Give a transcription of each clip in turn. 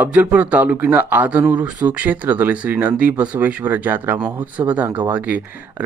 ಅಫಜಲ್ಪುರ ತಾಲೂಕಿನ ಆದನೂರು ಸುಕ್ಷೇತ್ರದಲ್ಲಿ ಶ್ರೀ ನಂದಿ ಬಸವೇಶ್ವರ ಜಾತ್ರಾ ಮಹೋತ್ಸವದ ಅಂಗವಾಗಿ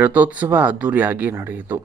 ರಥೋತ್ಸವ ಅದ್ದೂರಿಯಾಗಿ ನಡೆಯಿತು.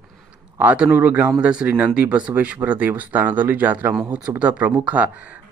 ಆದನೂರು ಗ್ರಾಮದ ಶ್ರೀ ನಂದಿ ಬಸವೇಶ್ವರ ದೇವಸ್ಥಾನದಲ್ಲಿ ಜಾತ್ರಾ ಮಹೋತ್ಸವದ ಪ್ರಮುಖ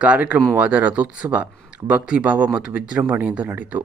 ಕಾರ್ಯಕ್ರಮವಾದ ರಥೋತ್ಸವ ಭಕ್ತಿಭಾವ ಮತ್ತು ವಿಜೃಂಭಣೆಯಿಂದ ನಡೆಯಿತು.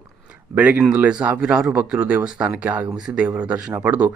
ಬೆಳಗಿನಿಂದಲೇ ಸಾವಿರಾರು ಭಕ್ತರು ದೇವಸ್ಥಾನಕ್ಕೆ ಆಗಮಿಸಿ ದೇವರ ದರ್ಶನ ಪಡೆದು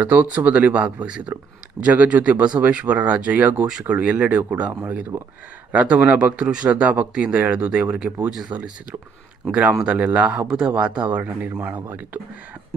ರಥೋತ್ಸವದಲ್ಲಿ ಭಾಗವಹಿಸಿದರು. ಜಗಜ್ಯೋತಿ ಬಸವೇಶ್ವರರ ಜಯ ಘೋಷಗಳು ಎಲ್ಲೆಡೆಯೂ ಕೂಡ ಮೊಳಗಿದವು. ರಥವನ್ನು ಭಕ್ತರು ಶ್ರದ್ಧಾ ಭಕ್ತಿಯಿಂದ ಎಳೆದು ದೇವರಿಗೆ ಪೂಜೆ ಸಲ್ಲಿಸಿದರು. ಗ್ರಾಮದಲ್ಲೆಲ್ಲ ಹಬ್ಬದ ವಾತಾವರಣ ನಿರ್ಮಾಣವಾಗಿತ್ತು.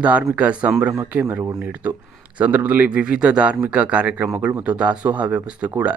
ಧಾರ್ಮಿಕ ಸಂಭ್ರಮಕ್ಕೆ ಮೆರುಗು ನೀಡಿತು. ಸಂದರ್ಭದಲ್ಲಿ ವಿವಿಧ ಧಾರ್ಮಿಕ ಕಾರ್ಯಕ್ರಮಗಳು ಮತ್ತು ದಾಸೋಹ ವ್ಯವಸ್ಥೆ ಕೂಡ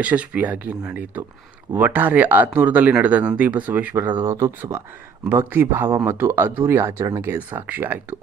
ಯಶಸ್ವಿಯಾಗಿ ನಡೆಯಿತು. ಒಟ್ಟಾರೆ ಆತ್ನೂರದಲ್ಲಿ ನಡೆದ ನಂದಿ ಬಸವೇಶ್ವರರ ರಥೋತ್ಸವ ಭಕ್ತಿ ಭಾವ ಮತ್ತು ಅದ್ದೂರಿ ಆಚರಣೆಗೆ ಸಾಕ್ಷಿಯಾಯಿತು.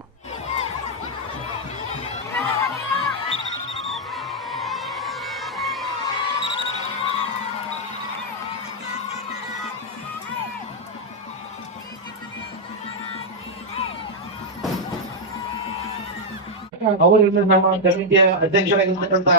ಅವರು ನಮ್ಮ ಕಮಿಟಿಯ ಅಧ್ಯಕ್ಷರಾಗಿರ್ತಕ್ಕಂಥ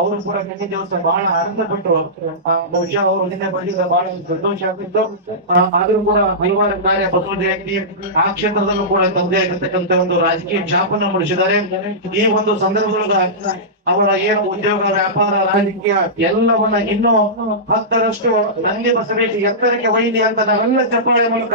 ಅವರು ಕೂಡ ಕಮಿಟಿ ದೇವಸ್ಥಾನ ಬಹಳ ಆನಂದಪಟ್ಟು ಬಹುಶಃ ಅವರು ನಿನ್ನೆ ಬಂದಿದ್ದ ಬಹಳ ಸಂತೋಷ ಆಗ್ತಿತ್ತು. ಆದ್ರೂ ಕೂಡ ಹಲವಾರು ಕಾರ್ಯ ಬಸವ ಜಯಂತಿ ಆ ಕ್ಷೇತ್ರದಲ್ಲೂ ಕೂಡ ತಂದೆ ಆಗಿರ್ತಕ್ಕಂಥ ಒಂದು ರಾಜಕೀಯ ಛಾಪನ್ನು ಮೂಡಿಸಿದ್ದಾರೆ. ಈ ಒಂದು ಸಂದರ್ಭದೊಳಗ ಅವರ ಏನು ಉದ್ಯೋಗ, ವ್ಯಾಪಾರ, ರಾಜಕೀಯ ಎಲ್ಲವನ್ನ ಇನ್ನೂ 10ರಷ್ಟು ನಂದಿ ಬಸವೇಶ್ವರ ಎತ್ತರಕ್ಕೆ ಒಯ್ಯಲಿ ಅಂತ ನಾವೆಲ್ಲ ಚಪ್ಪಾಳೆ ಮೂಲಕ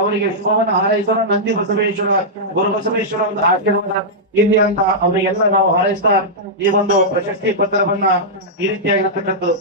ಅವರಿಗೆ ಶುಭವನ್ನು ಹಾರೈಸೋಣ. ನಂದಿ ಬಸವೇಶ್ವರ, ಗುರು ಬಸವೇಶ್ವರ ಒಂದು ಆಶೀರ್ವಾದ ಇಲ್ಲಿ ಅಂತ ಅವರಿಗೆಲ್ಲ ನಾವು ಹಾರೈಸ್ತಾ ಈ ಒಂದು ಪ್ರಶಸ್ತಿ ಪತ್ರವನ್ನ ಈ ರೀತಿಯಾಗಿರ್ತಕ್ಕಂಥದ್ದು